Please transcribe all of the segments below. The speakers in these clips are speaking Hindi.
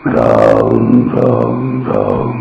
राम राम राम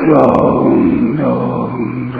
राम राम राम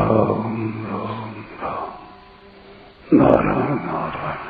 राम राम राम नारायण नारायण।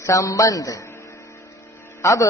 संबंध। अब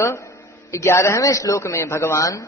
11वें श्लोक में भगवान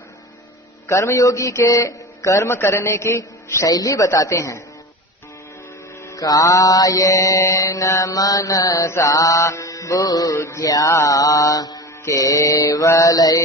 कर्मयोगी के कर्म करने की शैली बताते हैं। कायेन मनसा बुद्ध्या केवलैरेन्द्रियैरपि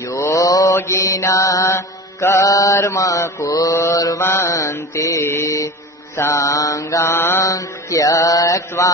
योगिनः कर्म कुर्वन्ति सांगां त्यक्त्वात्मशुद्धये।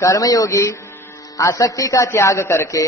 कर्मयोगी आसक्ति का त्याग करके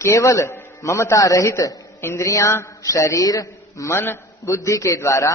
केवल ममता रहित इंद्रियां, शरीर, मन, बुद्धि के द्वारा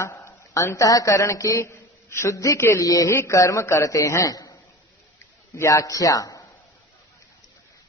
अंतःकरण की शुद्धि के लिए ही कर्म करते हैं। व्याख्या।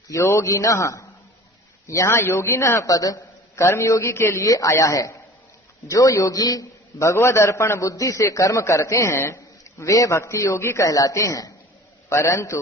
योगिनः, यहाँ योगिनः पद कर्मयोगी के लिए आया है। जो योगी भगवद अर्पण बुद्धि से कर्म करते हैं वे भक्ति योगी कहलाते हैं, परंतु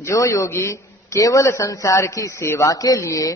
जो योगी केवल संसार की सेवा के लिए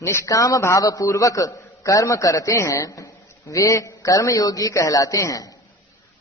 निष्काम भाव पूर्वक कर्म करते हैं वे कर्मयोगी कहलाते हैं।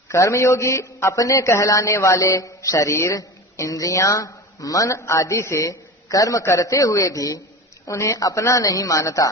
कर्मयोगी अपने कहलाने वाले शरीर, इंद्रियां, मन आदि से कर्म करते हुए भी उन्हें अपना नहीं मानता,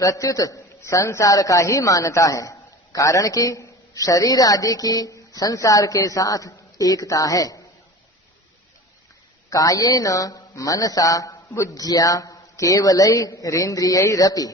प्रत्युत संसार का ही मानता है। कारण कि शरीर आदि की संसार के साथ एकता है। कायेन मनसा बुद्ध्या केवलैरेन्द्रियैरपि,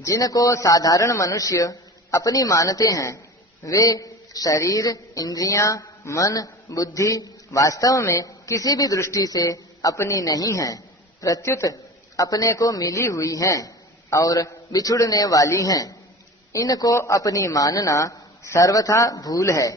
जिनको साधारण मनुष्य अपनी मानते हैं वे शरीर, इंद्रियां, मन, बुद्धि वास्तव में किसी भी दृष्टि से अपनी नहीं है, प्रत्युत अपने को मिली हुई हैं और बिछुड़ने वाली हैं। इनको अपनी मानना सर्वथा भूल है।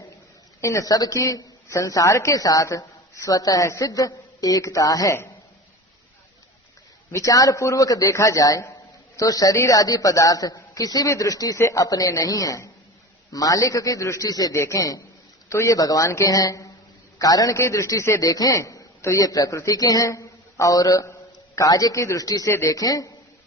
इन सब की संसार के साथ स्वतः सिद्ध एकता है। विचार पूर्वक देखा जाए तो शरीर आदि पदार्थ किसी भी दृष्टि से अपने नहीं हैं। मालिक की दृष्टि से देखें तो ये भगवान के हैं, कारण की दृष्टि से देखें तो ये प्रकृति के हैं, और कार्य की दृष्टि से देखें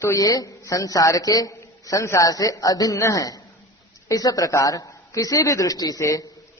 तो ये संसार से अभिन्न है। इस प्रकार किसी भी दृष्टि से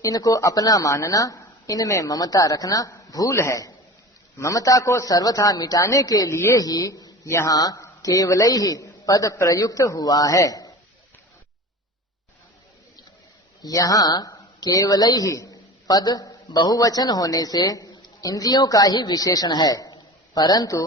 इनको अपना मानना, इनमें ममता रखना भूल है। ममता को सर्वथा मिटाने के लिए ही यहाँ केवलैहि पद प्रयुक्त हुआ है। यहाँ केवलैहि पद बहुवचन होने से इंद्रियों का ही विशेषण है, परंतु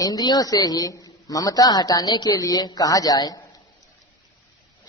इंद्रियों से ही ममता हटाने के लिए कहा जाए,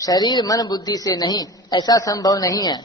शरीर मन बुद्धि से नहीं, ऐसा संभव नहीं है।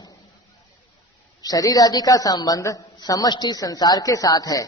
शरीर आदि का संबंध समष्टि संसार के साथ है।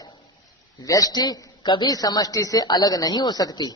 व्यष्टि कभी समष्टि से अलग नहीं हो सकती,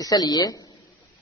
इसलिए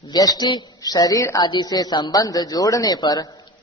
व्यष्टि शरीर आदि से संबंध जोड़ने पर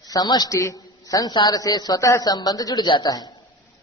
समष्टि संसार से स्वतः संबंध जुड़ जाता है।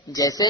जैसे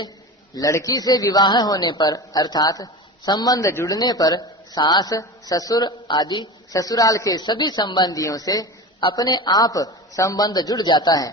लड़की से विवाह होने पर अर्थात संबंध जुड़ने पर सास, ससुर आदि ससुराल के सभी संबंधियों से अपने आप संबंध जुड़ जाता है,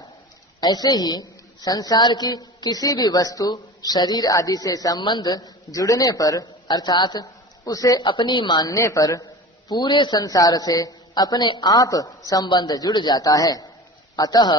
ऐसे ही संसार की किसी भी वस्तु शरीर आदि से संबंध जुड़ने पर अर्थात उसे अपनी मानने पर पूरे संसार से अपने आप संबंध जुड़ जाता है। अतः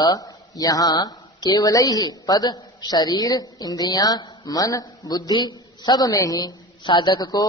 यहाँ केवलैहि पद शरीर, इंद्रियां, मन, बुद्धि सब में ही साधक को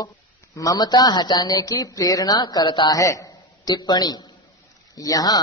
ममता हटाने की प्रेरणा करता है। टिप्पणी। यहाँ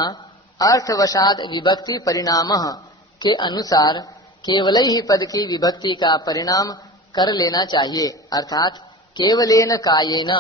अर्थवशाद विभक्ति परिणामः के अनुसार केवलैहि पद की विभक्ति का परिणाम कर लेना चाहिए, अर्थात केवलेन कायेन,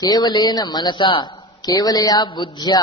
केवलेन मनसा, केवलया बुद्धिया,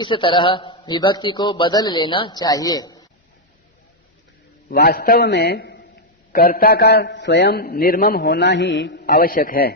इस तरह विभक्ति को बदल लेना चाहिए। वास्तव में कर्ता का स्वयं निर्मम होना ही आवश्यक है।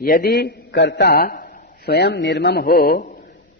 यदि कर्ता स्वयं निर्मम हो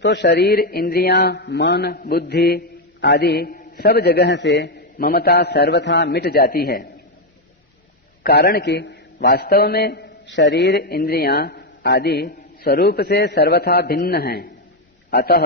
तो शरीर, इंद्रियां, मन, बुद्धि आदि सब जगह से ममता सर्वथा मिट जाती है। कारण कि वास्तव में शरीर, इंद्रियां आदि स्वरूप से सर्वथा भिन्न हैं, अतः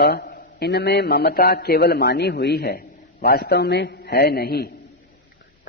इनमें ममता केवल मानी हुई है, वास्तव में है नहीं।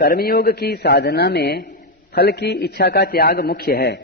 कर्मयोग की साधना में फल की इच्छा का त्याग मुख्य है।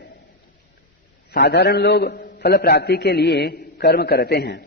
साधारण लोग फल प्राप्ति के लिए कर्म करते हैं,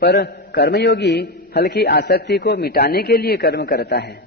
पर कर्मयोगी फल की आसक्ति को मिटाने के लिए कर्म करता है।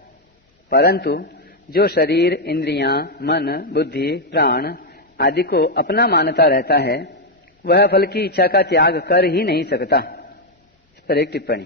परंतु जो शरीर, इंद्रियां, मन, बुद्धि, प्राण आदि को अपना मानता रहता है, वह फल की इच्छा का त्याग कर ही नहीं सकता। इस पर एक टिप्पणी।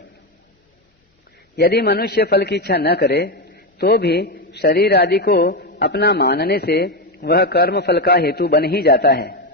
यदि मनुष्य फल की इच्छा न करे तो भी शरीर आदि को अपना मानने से वह कर्म फल का हेतु बन ही जाता है,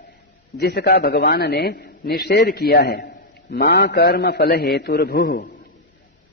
जिसका भगवान ने निषेध किया है, मां कर्म फल हेतुर्भुः।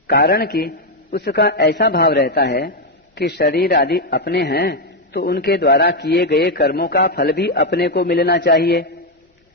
कारण कि उसका ऐसा भाव रहता है कि शरीर आदि अपने हैं तो उनके द्वारा किए गए कर्मों का फल भी अपने को मिलना चाहिए।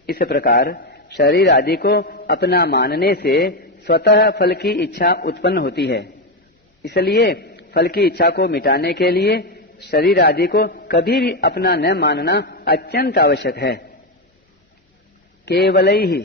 इस प्रकार शरीर आदि को अपना मानने से स्वतः फल की इच्छा उत्पन्न होती है। इसलिए फल की इच्छा को मिटाने के लिए शरीर आदि को कभी भी अपना न मानना अत्यंत आवश्यक है। केवल ही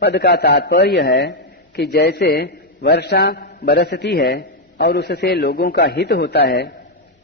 पद का तात्पर्य है कि जैसे वर्षा बरसती है और उससे लोगों का हित होता है,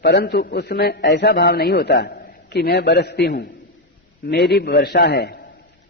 परंतु उसमें ऐसा भाव नहीं होता कि मैं बरसती हूँ, मेरी वर्षा है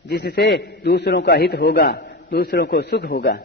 जिससे दूसरों का हित होगा, दूसरों को सुख होगा।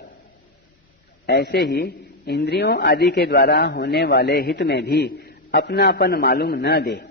ऐसे ही इंद्रियों आदि के द्वारा होने वाले हित में भी अपनापन मालूम न दे,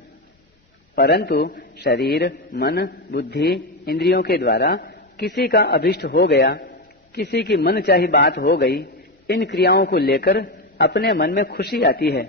परंतु शरीर, मन, बुद्धि, इंद्रियों के द्वारा किसी का अभिष्ट हो गया, किसी की मन चाही बात हो गई, इन क्रियाओं को लेकर अपने मन में खुशी आती है,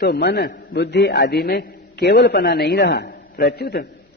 तो मन, बुद्धि आदि में केवलपना नहीं रहा, प्रत्युत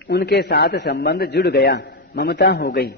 उनके साथ संबंध जुड़ गया, ममता हो गई।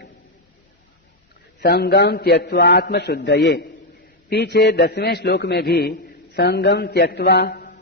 संगम त्यक्त्वात्म शुद्धये, पीछे 10वें श्लोक में भी संगम त्यक्त्वा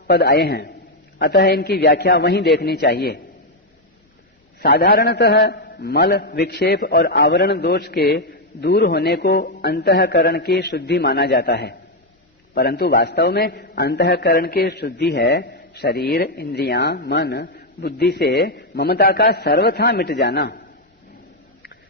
पद आए हैं, अतः इनकी व्याख्या वहीं देखनी चाहिए। साधारणतः मल, विक्षेप और आवरण दोष के दूर होने को अंतःकरण की शुद्धि माना जाता है, परंतु वास्तव में अंतःकरण की शुद्धि है शरीर, इंद्रियां, मन, बुद्धि से ममता का सर्वथा मिट जाना।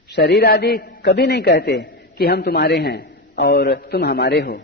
शरीर आदि कभी नहीं कहते कि हम तुम्हारे हैं और तुम हमारे हो,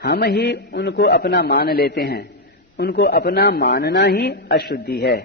हम ही उनको अपना मान लेते हैं। उनको अपना मानना ही अशुद्धि है,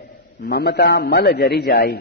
ममता मल जरी जाई।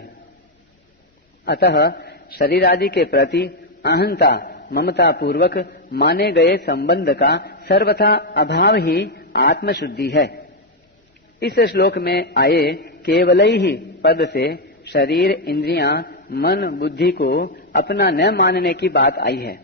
अतः शरीर आदि के प्रति अहंता, ममता पूर्वक माने गए संबंध का सर्वथा अभाव ही आत्मशुद्धि है। इस श्लोक में आए केवलई ही पद से शरीर, इंद्रियां, मन, बुद्धि को अपना न मानने की बात आई है,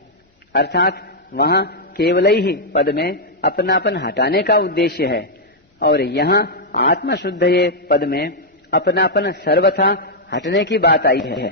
अर्थात वहाँ केवलई ही पद में अपनापन हटाने का उद्देश्य है, और यहाँ आत्मशुद्धये पद में अपनापन सर्वथा हटने की बात आई है।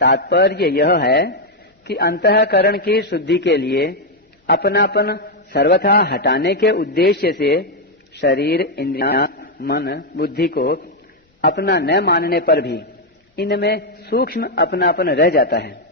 तात्पर्य यह है कि अंतःकरण की शुद्धि के लिए अपनापन सर्वथा हटाने के उद्देश्य से शरीर, इंद्रियां, मन, बुद्धि को अपना न मानने पर भी इनमें सूक्ष्म अपनापन रह जाता है।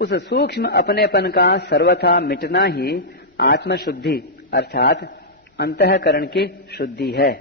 उस सूक्ष्म अपनेपन का सर्वथा मिटना ही आत्मशुद्धि अर्थात अंतःकरण की शुद्धि है।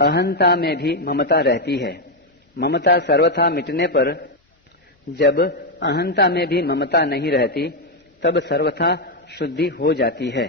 अहंता में भी ममता रहती है। ममता सर्वथा मिटने पर जब अहंता में भी ममता नहीं रहती, तब सर्वथा शुद्धि हो जाती है।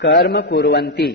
कर्म कुर्वन्ति,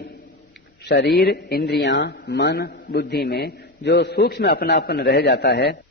शरीर, इंद्रियां, मन, बुद्धि में जो सूक्ष्म अपनापन रह जाता है,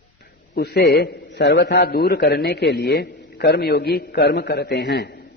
उसे सर्वथा दूर करने के लिए कर्मयोगी कर्म करते हैं।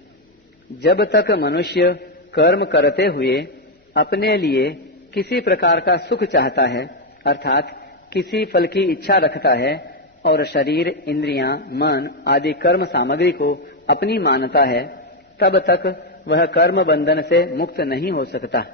जब तक मनुष्य कर्म करते हुए अपने लिए किसी प्रकार का सुख चाहता है, अर्थात किसी फल की इच्छा रखता है और शरीर, इंद्रियां, मन आदि कर्म सामग्री को अपनी मानता है, तब तक वह कर्म बंधन से मुक्त नहीं हो सकता।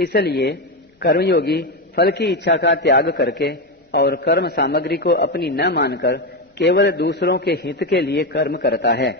इसलिए कर्मयोगी फल की इच्छा का त्याग करके और कर्म सामग्री को अपनी न मानकर केवल दूसरों के हित के लिए कर्म करता है।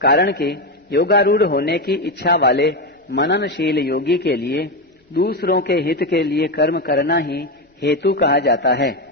कारण कि योगारूढ़ होने की इच्छा वाले मननशील योगी के लिए दूसरों के हित के लिए कर्म करना ही हेतु कहा जाता है।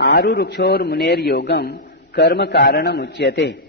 आरुरुक्षोर मुनेर योगम कर्म कारणम उच्यते।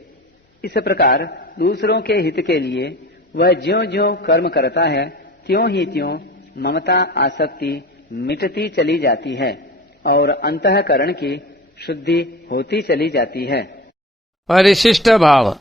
इस प्रकार दूसरों के हित के लिए वह ज्यों-ज्यों कर्म करता है, त्यों ही त्यों ममता आसक्ति मिटती चली जाती है और अंतःकरण की शुद्धि होती चली जाती है। परिशिष्ट भाव,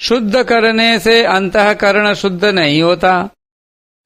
शुद्ध करने से अंतःकरण शुद्ध नहीं होता,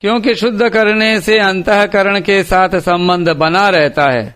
क्योंकि शुद्ध करने से अंतःकरण के साथ संबंध बना रहता है।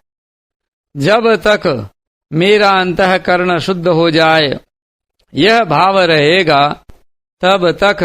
जब तक मेरा अंतःकरण शुद्ध हो जाए यह भाव रहेगा, तब तक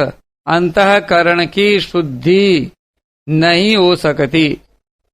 अंतःकरण की शुद्धि नहीं हो सकती,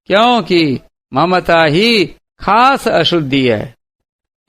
क्योंकि ममता ही खास अशुद्धि है।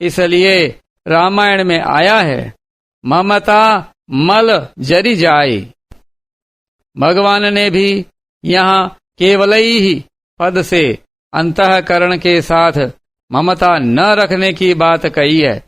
इसलिए रामायण में आया है, ममता मल जरी जाए। भगवान ने भी यहाँ केवलई पद से अंतःकरण के साथ ममता न रखने की बात कही है।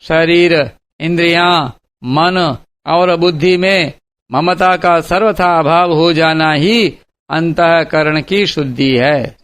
शरीर, इंद्रियां, मन और बुद्धि में ममता का सर्वथा अभाव हो जाना ही अंतःकरण की शुद्धि है।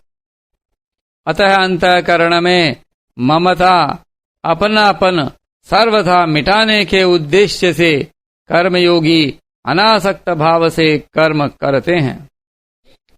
अतः अंतःकरण में ममता अपनापन सर्वथा मिटाने के उद्देश्य से कर्मयोगी अनासक्त भाव से कर्म करते हैं।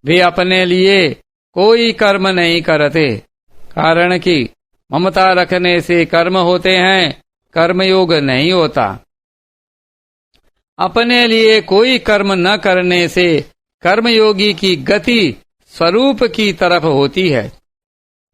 वे अपने लिए कोई कर्म नहीं करते, कारण कि ममता रखने से कर्म होते हैं, कर्मयोग नहीं होता। अपने लिए कोई कर्म न करने से कर्मयोगी की गति स्वरूप की तरफ होती है।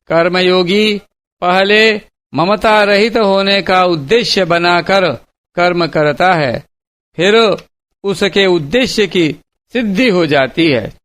कर्मयोगी पहले ममता रहित होने का उद्देश्य बनाकर कर्म करता है, फिर उसके उद्देश्य की सिद्धि हो जाती है।